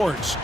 Sports.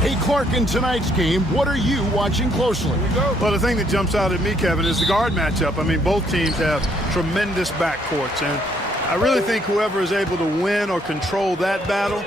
Hey, Clark, in tonight's game, what are you watching closely? Well, the thing that jumps out at me, Kevin, is the guard matchup. I mean, both teams have tremendous backcourts, and I really think whoever is able to win or control that battle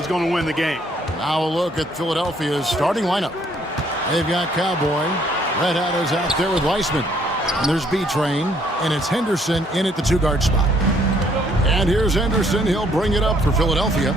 is going to win the game. Now a look at Philadelphia's starting lineup. They've got Cowboy. Red Hat is out there with Weissman. And there's B-Train, and it's Henderson in at the two-guard spot. And here's Henderson. He'll bring it up for Philadelphia.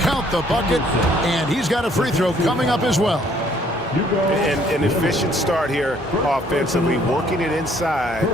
Count the bucket, and he's got a free throw coming up as well. An efficient start here offensively, working it inside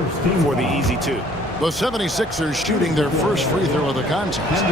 for the easy two. The 76ers shooting their first free throw of the contest.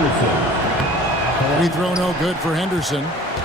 Free throw no good for Henderson.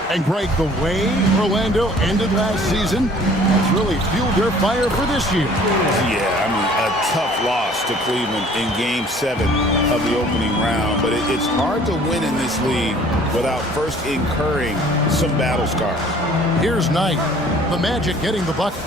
And Greg, the way Orlando ended last season has really fueled their fire for this year. Yeah, I mean, a tough loss to Cleveland in Game 7 of the opening round. But it's hard to win in this league without first incurring some battle scars. Here's Knight. The Magic getting the bucket.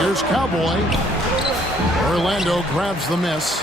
Here's Cowboy. Orlando grabs the miss.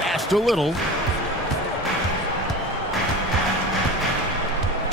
Passed a little.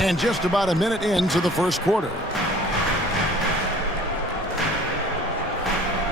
And just about a minute into the first quarter.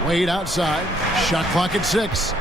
Wade outside. Shot clock at 6.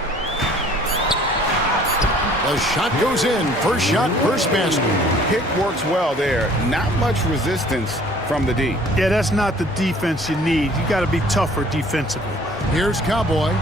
The shot goes in. First shot, first basket. Pick works well there. Not much resistance from the D. Yeah, that's not the defense you need. You got to be tougher defensively. Here's Cowboy.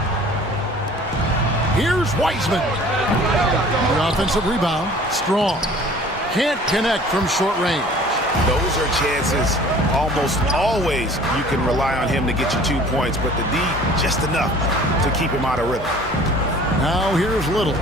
Here's Weissman. The offensive rebound. Strong. Can't connect from short range. Those are chances almost always you can rely on him to get you 2 points, but the D just enough to keep him out of rhythm. Now here's Little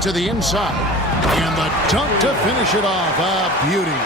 to the inside. And the dunk to finish it off. A beauty.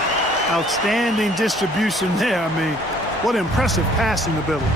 Outstanding distribution there. I mean, what impressive passing ability.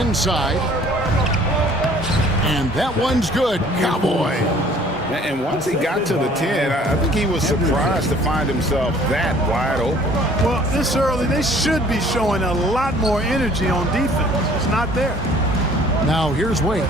Inside. And that one's good. Cowboy. And once he got to the 10, I think he was surprised to find himself that wide open. Well, this early, they should be showing a lot more energy on defense. It's not there. Now here's Wade.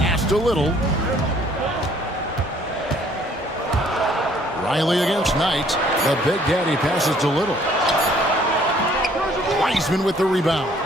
Passed a little. Riley against Knight. The Big Daddy passes to Little. Weissman with the rebound.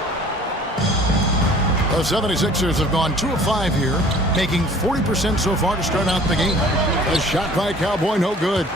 The 76ers have gone 2 of 5 here, making 40% so far to start out the game. A shot by Cowboy, no good.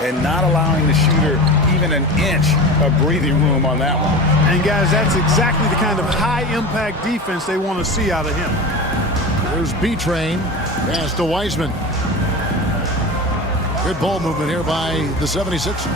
And not allowing the shooter even an inch of breathing room on that one. And, guys, that's exactly the kind of high-impact defense they want to see out of him. There's B-Train. Pass to Weissman. Good ball movement here by the 76ers.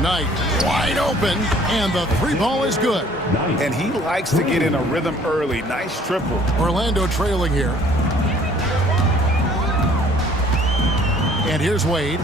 Knight wide open, and the 3 ball is good. And he likes to get in a rhythm early. Nice triple. Orlando trailing here. And here's Wade.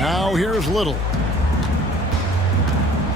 Now here's Little.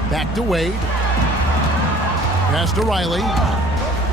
Back to Wade. Pass to Riley.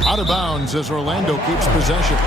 Out of bounds as Orlando keeps possession.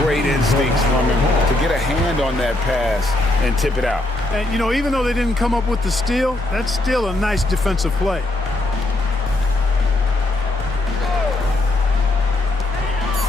Great instincts from him to get a hand on that pass and tip it out. And, you know, even though they didn't come up with the steal, that's still a nice defensive play.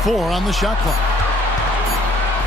Four on the shot clock.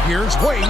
Here's Wade.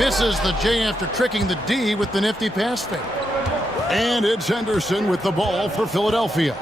Misses the J after tricking the D with the nifty pass fake. And it's Henderson with the ball for Philadelphia.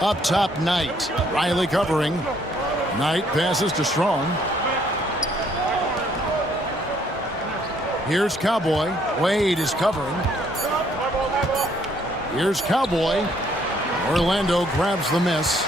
Up top, Knight. Riley covering. Knight passes to Strong. Here's Cowboy. Wade is covering. Here's Cowboy. Orlando grabs the miss.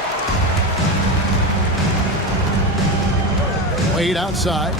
Wade outside.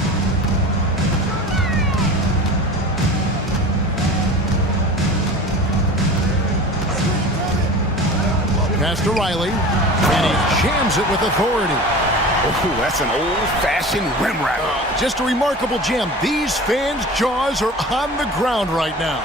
Pass to Riley, and he jams it with authority. Oh, that's an old-fashioned rim wrap. Just a remarkable jam. These fans' jaws are on the ground right now.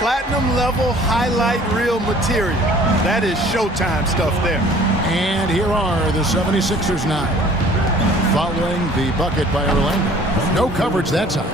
Platinum level highlight reel material. That is Showtime stuff there. And here are the 76ers now, following the bucket by Orlando. No coverage that time.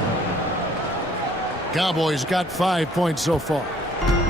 Cowboys got 5 points so far.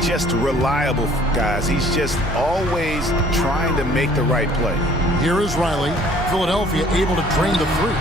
Just reliable, guys. He's just always trying to make the right play. Here is Riley. Philadelphia able to drain the three.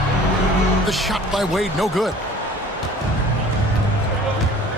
The shot by Wade, no good.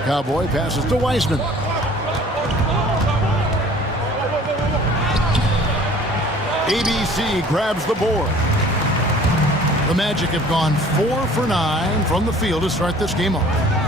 Cowboy passes to Wiseman. ABC grabs the board. The Magic have gone 4 for 9 from the field to start this game off.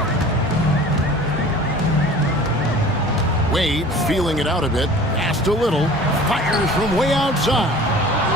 Wade feeling it out a bit. Passed a little. Fires from way outside.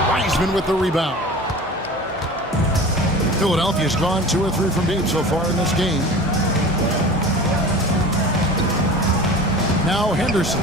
Wiseman with the rebound. Philadelphia's gone 2 or 3 from deep so far in this game. Now Henderson.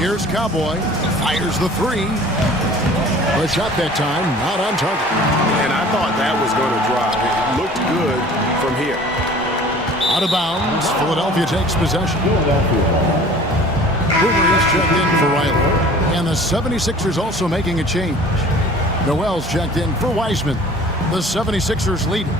Here's Cowboy. Fires the three. The shot that time, not on target. And I thought that was going to drop. It looked good from here. Out of bounds. Philadelphia takes possession. Boomer is checked in for Riley. And the 76ers also making a change. Noel's checked in for Wiseman. The 76ers leading.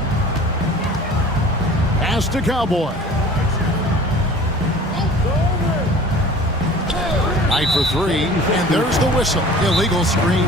Pass to Cowboy. Night for 3, and there's the whistle. Illegal screen.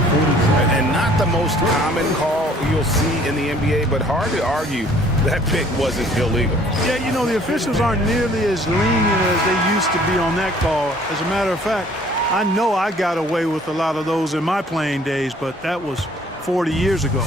And not the most common call you'll see in the NBA, but hard to argue that pick wasn't illegal. Yeah, you know, the officials aren't nearly as lenient as they used to be on that call. As a matter of fact, I know I got away with a lot of those in my playing days, but that was 40 years ago.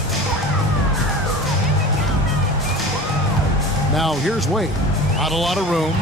Now here's Wade. Not a lot of room.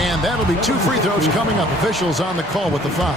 And that'll be 2 free throws coming up. Officials on the call with the foul.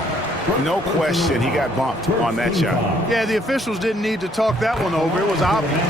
No question, he got bumped on that shot. Yeah, the officials didn't need to talk that one over. It was obvious.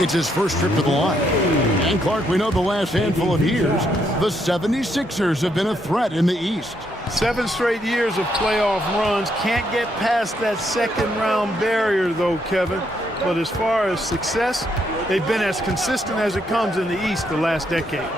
It's his first trip to the line. And Clark, we know the last handful of years, the 76ers have been a threat in the East. 7 straight years of playoff runs. Can't get past that second-round barrier, though, Kevin. But as far as success, they've been as consistent as it comes in the East the last decade.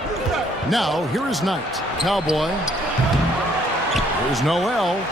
Now, here is Knight. Cowboy. Here's Noel.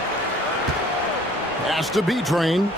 Pass to B-Train.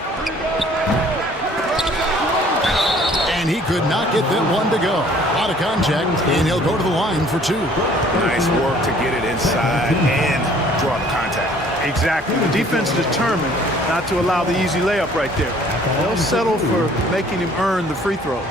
And he could not get that one to go. Out of contact, and he'll go to the line for 2. Nice work to get it inside and draw the contact. Exactly. The defense determined not to allow the easy layup right there. They'll settle for making him earn the free throws.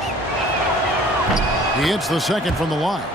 He hits the second from the line.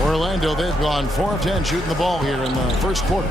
Orlando, they've gone 4 of 10 shooting the ball here in the first quarter.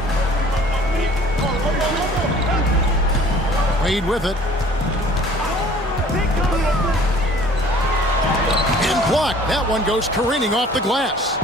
Wade with it. And blocked. That one goes careening off the glass.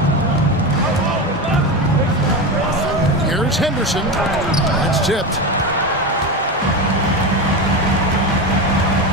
Here's Henderson. That's tipped.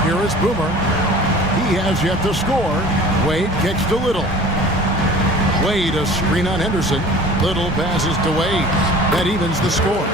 Here is Boomer. He has yet to score. Wade kicks to Little. Wade, a screen on Henderson. Little passes to Wade. That evens the score.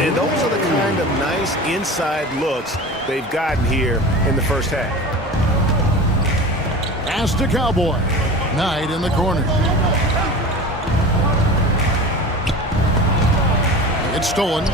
And those are the kind of nice inside looks they've gotten here in the first half. Pass to Cowboy. Knight in the corner. It's stolen.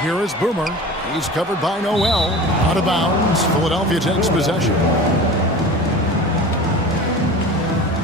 Here is Boomer. He's covered by Noel. Out of bounds. Philadelphia takes possession.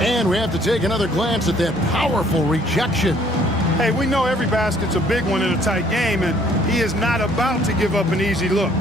And we have to take another glance at that powerful rejection. Hey, we know every basket's a big one in a tight game, and he is not about to give up an easy look.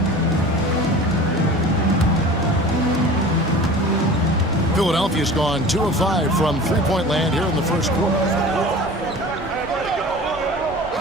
Philadelphia's gone 2 of 5 from three-point land here in the first quarter.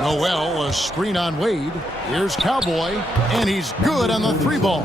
Noel, a screen on Wade. Here's Cowboy, and he's good on the 3-ball.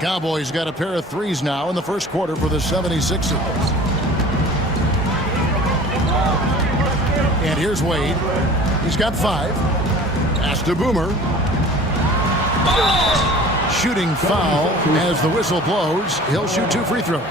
Cowboys got a pair of threes now in the first quarter for the 76ers. And here's Wade. He's got 5. Pass to Boomer. Shooting foul as the whistle blows. He'll shoot 2 free throws.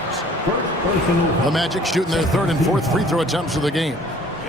The Magic shooting their 3rd and 4th free throw attempts of the game.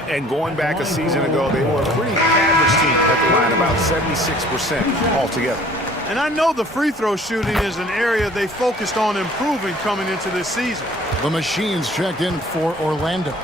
And going back a season ago, they were a pretty average team at the line, about 76% altogether. And I know the free throw shooting is an area they focused on improving coming into this season. The Machines checked in for Orlando.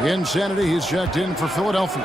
Insanity, he's checked in for Philadelphia.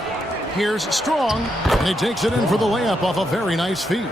Here's Strong, and he takes it in for the layup off a very nice feed.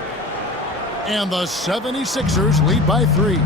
And the 76ers lead by 3.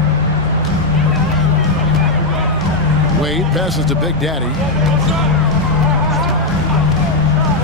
Wade passes to Big Daddy.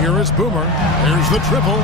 Here is Boomer. There's the triple.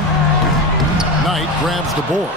Knight grabs the board.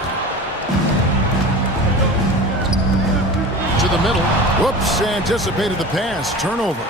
To the middle. Whoops, anticipated the pass. Turnover.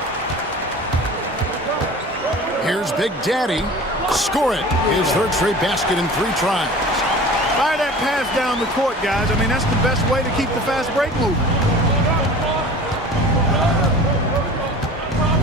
Here's Big Daddy. Score it. His third straight basket in 3 tries. Fire that pass down the court, guys. I mean, that's the best way to keep the fast break moving.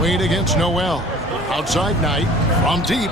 Wade against Noel. Outside Knight. From deep.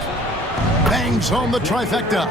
Bangs home the trifecta.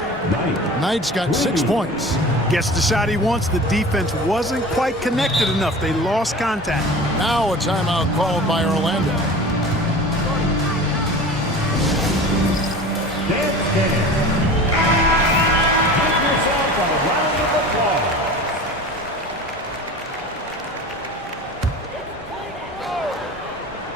Knight's got 6 points. Gets the shot he wants. The defense wasn't quite connected enough. They lost contact. Now a timeout called by Orlando.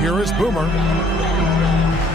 Here is Boomer.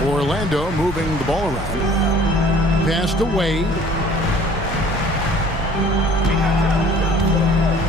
Orlando moving the ball around. Pass to Wade.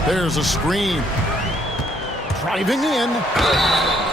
There's a screen. Driving in.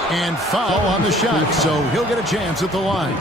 And foul on the shot, so he'll get a chance at the line.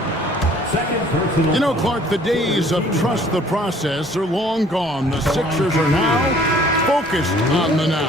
You know, Clark, the days of trust the process are long gone. The Sixers are now focused on the now.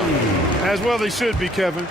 As well they should be, Kevin.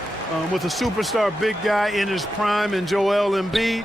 With a superstar big guy in his prime in Joel Embiid,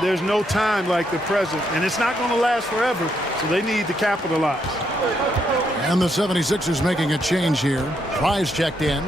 there's no time like the present. And it's not going to last forever, so they need to capitalize. And the 76ers making a change here. Price checked in.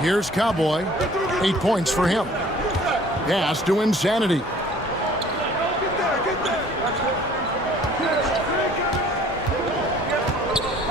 Here's Cowboy. 8 points for him. Pass to Insanity.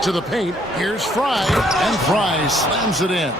To the paint. Here's Fry. And Fry slams it in.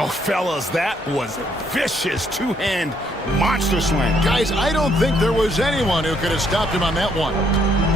Oh, fellas, that was vicious two-hand monster slam. Guys, I don't think there was anyone who could have stopped him on that one.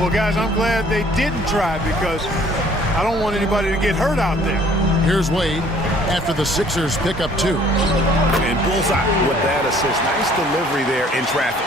Well, guys, I'm glad they didn't try because I don't want anybody to get hurt out there. Here's Wade after the Sixers pick up 2. And bullseye with that assist. Nice delivery there in traffic.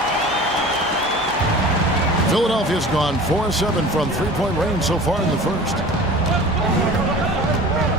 Philadelphia's gone 4-7 from three-point range so far in the first.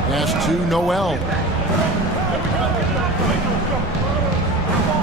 Pass to Noel.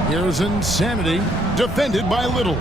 Here's Insanity, defended by Little.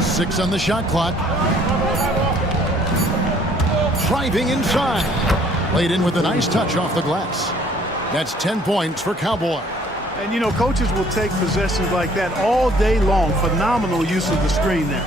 6 on the shot clock. Driving inside. Laid in with a nice touch off the glass. That's 10 points for Cowboy. And, you know, coaches will take possessions like that all day long. Phenomenal use of the screen there.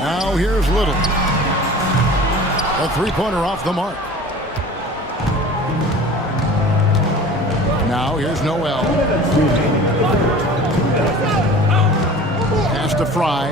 Now here's Little. A three-pointer off the mark. Now here's Noel. Pass to Fry.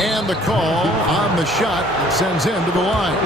And the call on the shot that sends him to the line.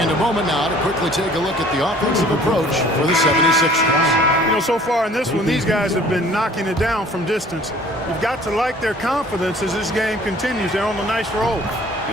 And a moment now to quickly take a look at the offensive approach for the 76ers. You know, so far in this one, these guys have been knocking it down from distance. You've got to like their confidence as this game continues. They're on a nice roll.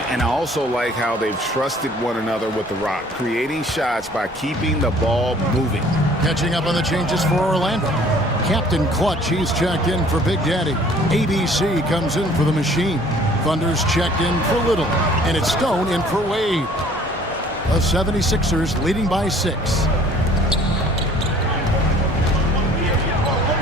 And I also like how they've trusted one another with the rock, creating shots by keeping the ball moving. Catching up on the changes for Orlando. Captain Clutch, he's checked in for Big Daddy. ABC comes in for the Machine. Thunder's checked in for Little. And it's Stone in for Wade. The 76ers leading by 6.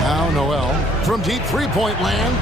Now Noel from deep three-point land.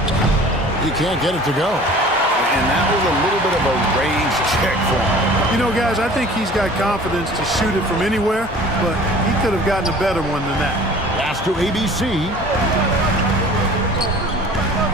He can't get it to go. And that was a little bit of a range check for him. You know, guys, I think he's got confidence to shoot it from anywhere, but he could have gotten a better one than that. Pass to ABC.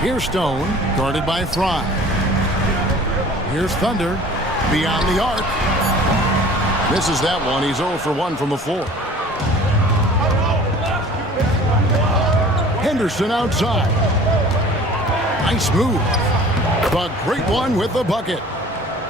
Here's Stone, guarded by Fry. Here's Thunder, beyond the arc. Misses that one. He's 0 for 1 from the floor. Henderson outside. Nice move. The great one with the bucket.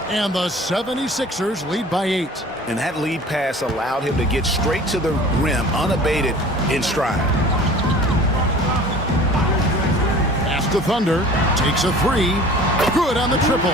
And the 76ers lead by 8. And that lead pass allowed him to get straight to the rim, unabated in stride. Pass to Thunder. Takes a 3. Good on the triple.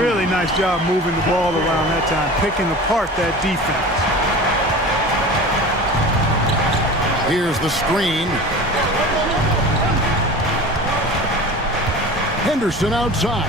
Really nice job moving the ball around that time, picking apart that defense. Here's the screen. Henderson outside.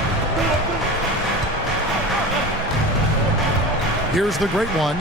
Here's the great one.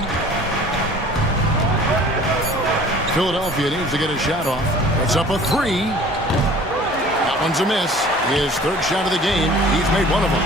Philadelphia needs to get a shot off. It's up a three. That one's a miss. His third shot of the game. He's made one of them.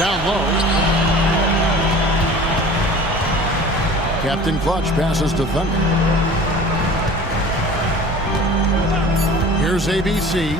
Down low. Captain Clutch passes to Thunder. Here's ABC.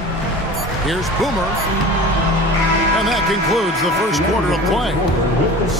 Here's Boomer. And that concludes the first quarter of play.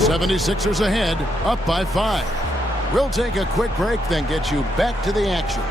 76ers ahead, up by 5. We'll take a quick break, then get you back to the action.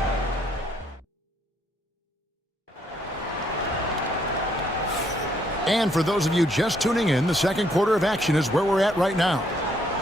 And for those of you just tuning in, the second quarter of action is where we're at right now.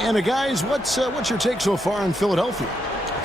And guys, what's your take so far on Philadelphia?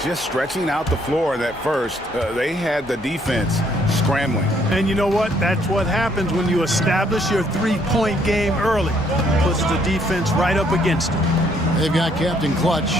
Just stretching out the floor at first. They had the defense scrambling. And you know what? That's what happens when you establish your three-point game early. Puts the defense right up against it. They've got Captain Clutch.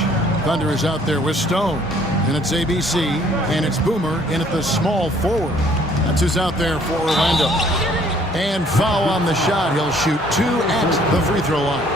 Thunder is out there with Stone. And it's ABC. And it's Boomer in at the small forward. That's who's out there for Orlando. And foul on the shot. He'll shoot 2 at the free throw line.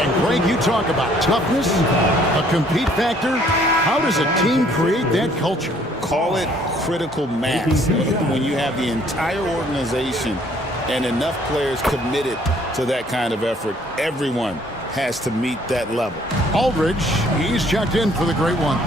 And Greg, you talk about toughness, a compete factor. How does a team create that culture? Call it critical mass. When you have the entire organization and enough players committed to that kind of effort, everyone has to meet that level. Aldridge, he's checked in for the great one.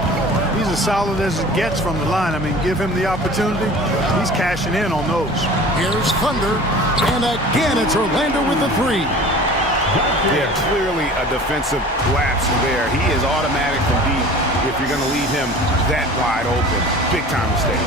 He's as solid as it gets from the line. I mean, give him the opportunity. He's cashing in on those. Here's Thunder. And again, it's Orlando with the three. Yeah, clearly a defensive lapse there. He is automatic from deep if you're going to leave him that wide open. Big time mistake.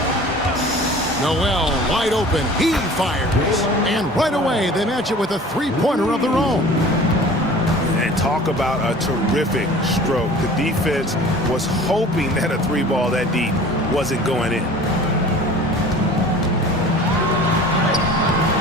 Noel wide open. He fires. And right away, they match it with a three-pointer of their own. And talk about a terrific stroke. The defense was hoping that a three ball that deep wasn't going in.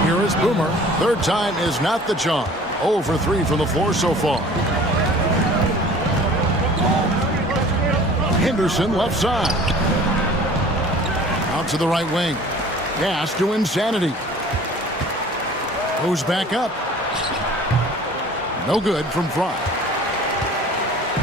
Here is Boomer. Third time is not the charm. 0 for 3 from the floor so far. Henderson left side. Out to the right wing. Pass to Insanity. Goes back up. No good from Fry.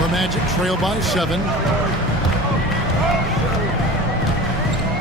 The Magic trail by 7.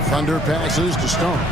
Thunder passes to Stone.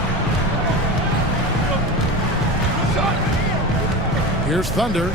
Here's Thunder.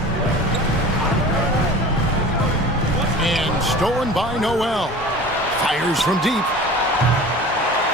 And stolen by Noel. Fires from deep.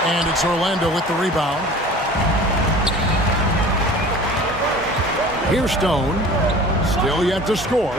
And it's Orlando with the rebound. Here's Stone. Still yet to score.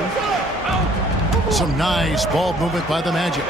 Some nice ball movement by the Magic.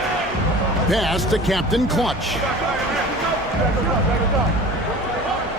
Pass to Captain Clutch.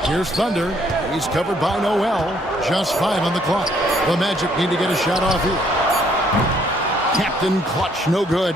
Here's Thunder. He's covered by Noel. Just 5 on the clock. The Magic need to get a shot off here. Captain Clutch, no good.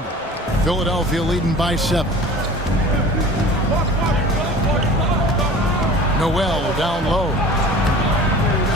Philadelphia leading by 7. Noel down low.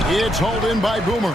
It's hauled in by Boomer.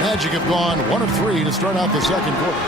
Magic have gone 1 of 3 to start out the second quarter.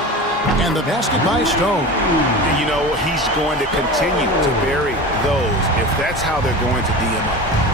And the basket by Stone. And you know, he's going to continue to bury those if that's how they're going to D him up.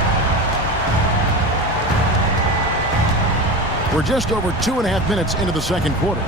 We're just over 2.5 minutes into the second quarter.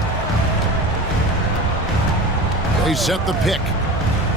They set the pick.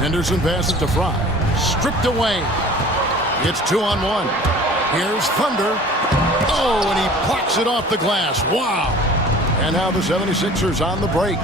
Henderson passes to Fry. Stripped away. It's 2-on-1. Here's Thunder. Oh, and he plucks it off the glass. Wow. And now the 76ers on the break.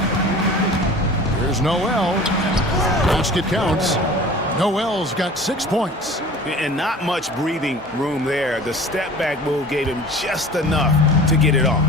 Here's Noel. Basket counts. Noel's got 6 points. And not much breathing room there. The step back move gave him just enough to get it off.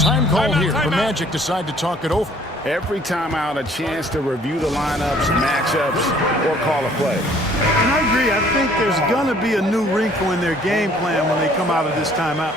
Time call here. The Magic decide to talk it over. Every timeout, a chance to review the lineups, matchups, or call a play. And I agree. I think there's going to be a new wrinkle in their game plan when they come out of this timeout.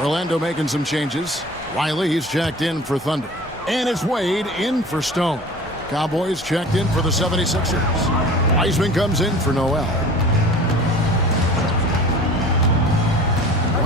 Orlando making some changes. Riley, he's checked in for Thunder. And it's Wade in for Stone. Cowboys checked in for the 76ers. Wiseman comes in for Noel.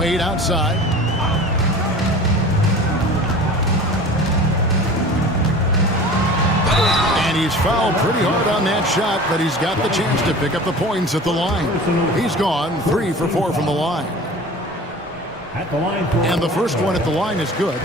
Wade outside. And he's fouled pretty hard on that shot, but he's got the chance to pick up the points at the line. He's gone 3 for 4 from the line. And the first one at the line is good.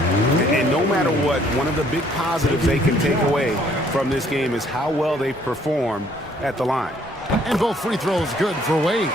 And no matter what, one of the big positives they can take away from this game is how well they perform at the line. And both free throws good for Wade.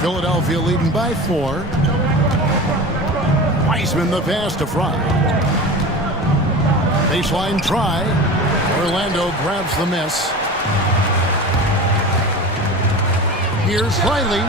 Philadelphia leading by 4. Wiseman the pass to Fry. Baseline try. Orlando grabs the miss. Here's Riley.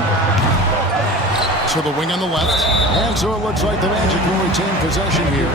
To the wing on the left. And so it looks like the Magic will retain possession here.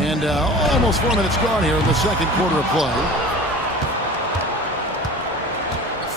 And almost 4 minutes gone here in the second quarter of play.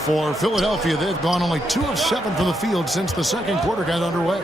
For Philadelphia, they've gone only 2 of 7 from the field since the second quarter got underway.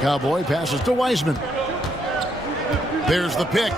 Cowboy passes to Wiseman. There's the pick.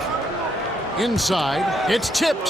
Inside, it's tipped.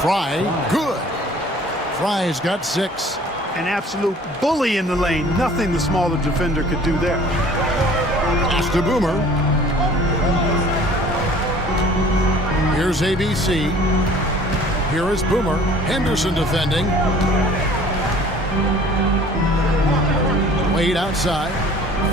Fry, good. Fry's got 6. An absolute bully in the lane. Nothing the smaller defender could do there. Pass to Boomer. Here's ABC. Here is Boomer. Henderson defending. Wade outside.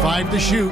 5 to shoot.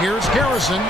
Here's Harrison.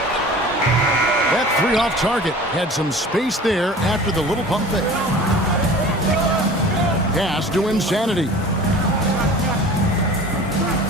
That 3 off target. Had some space there after the little pump fake. Pass to Insanity.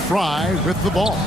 Fry with the ball.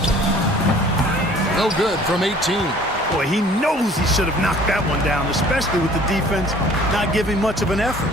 No good from 18. Boy, he knows he should have knocked that one down, especially with the defense not giving much of an effort.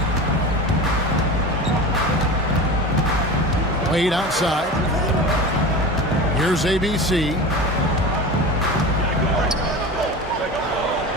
Wade outside. Here's ABC.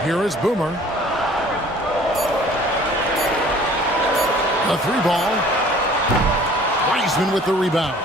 Here is Boomer. A 3 ball. Wiseman with the rebound.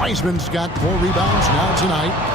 Wiseman's got 4 rebounds now tonight.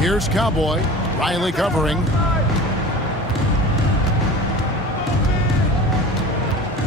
Here's Cowboy. Riley covering.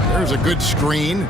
There's a good screen.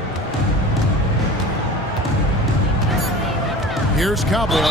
Here's Cowboy.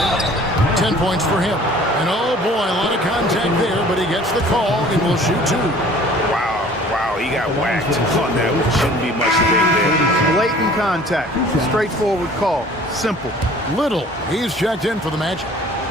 10 points for him. And oh boy, a lot of contact there, but he gets the call and will shoot 2. Wow, he got whacked on that one. Shouldn't be much debate there. Blatant contact. Straightforward call. Simple. Little. He's checked in for the Magic.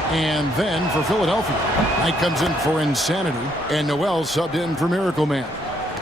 And then for Philadelphia, Knight comes in for Insanity, and Noel subbed in for Miracle Man.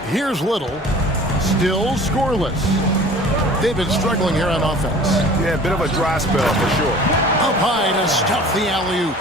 Here's Little, still scoreless. They've been struggling here on offense. Yeah, a bit of a dry spell for sure. Up high to stuff the alley-oop.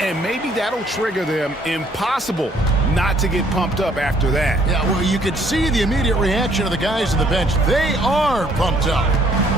And maybe that'll trigger them. Impossible not to get pumped up after that. Yeah, well, you could see the immediate reaction of the guys on the bench. They are pumped up.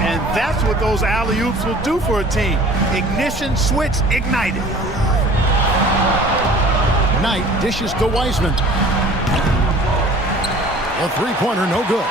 And that's what those alley-oops will do for a team. Ignition, switch, ignited. Knight dishes to Wiseman. A 3-pointer, no good.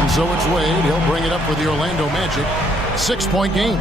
And so it's Wade. He'll bring it up for the Orlando Magic. 6-point game.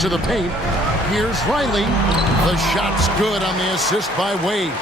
To the paint. Here's Riley. The shot's good on the assist by Wade.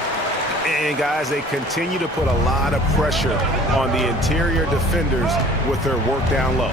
And guys, they continue to put a lot of pressure on the interior defenders with their work down low.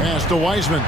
Pass to Wiseman.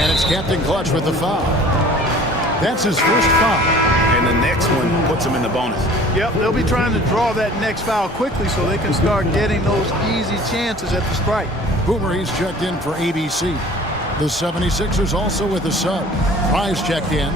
And it's Captain Clutch with the foul. That's his first foul. And the next one puts him in the bonus. Yep, they'll be trying to draw that next foul quickly so they can start getting those easy chances at the strike. Boomer, he's checked in for ABC. The 76ers also with a sub. Fry's checked in.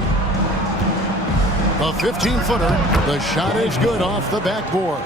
The 15-footer. The shot is good off the backboard.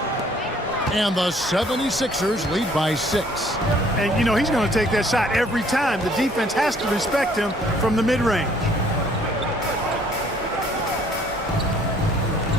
And the 76ers lead by 6. And, you know, he's going to take that shot every time. The defense has to respect him from the mid-range.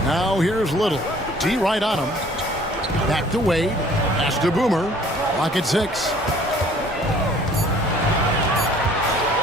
Now here's Little. D right on him. Back to Wade. Pass to Boomer. Lock at 6.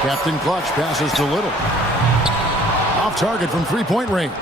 Captain Clutch passes to Little. Off target from 3-point range.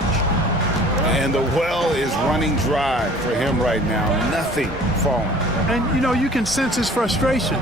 And the well is running dry for him right now. Nothing falling. And, you know, you can sense his frustration.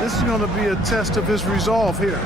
This is going to be a test of his resolve here.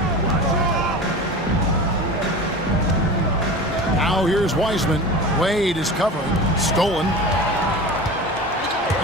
Now here's Wiseman. Wade is covering. Stolen.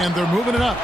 And they're moving it up.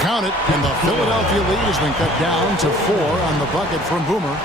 Count it, and the Philadelphia lead has been cut down to 4 on the bucket from Boomer.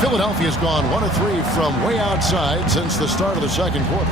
Philadelphia's gone 1 of 3 from way outside since the start of the second quarter.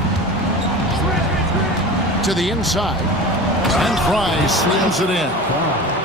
To the inside. And Fry slams it in.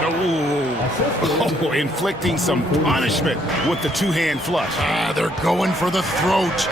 Oh, inflicting some punishment with the two-hand flush. They're going for the throat.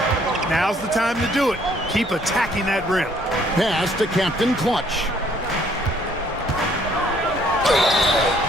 Now's the time to do it. Keep attacking that rim. Pass to Captain Clutch.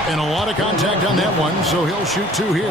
And a lot of contact on that one, so he'll shoot 2 here.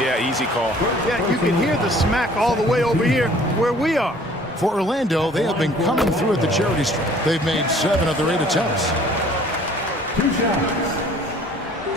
Yeah, easy call. Yeah, you can hear the smack all the way over here where we are. For Orlando, they have been coming through at the charity stripe. They've made 7 of their 8 attempts. 2 shots.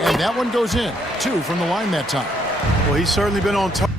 And that one goes in. 2 from the line that time. Well, he's certainly been on top.